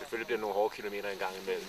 selvfølgelig bliver det nogle hårde kilometer en gang imellem.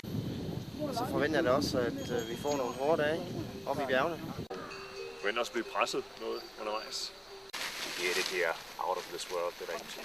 Og så forventer jeg da også, at vi får nogle hårde dage op i bjergene. Forventer også at blive presset noget undervejs. Det bliver out of this world, det er der ikke til.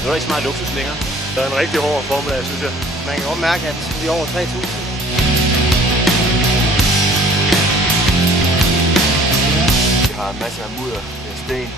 Nu er der ikke så meget luksus længere. Der er en rigtig hård formiddag, synes jeg. Man kan godt mærke, at vi er over 3.000. Vi har masser af mudder, sten.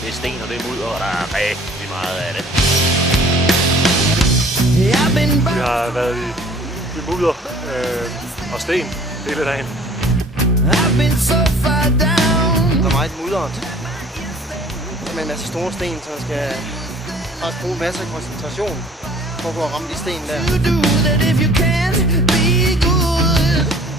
Det er sten og det er mudder, og der er rigtig meget af det. Vi har været i mudder og sten hele dagen. Der er meget mudderet. Med en masse store sten, så man skal også bruge masser af koncentration for at kunne ramme de sten der.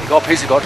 Det går pisse godt.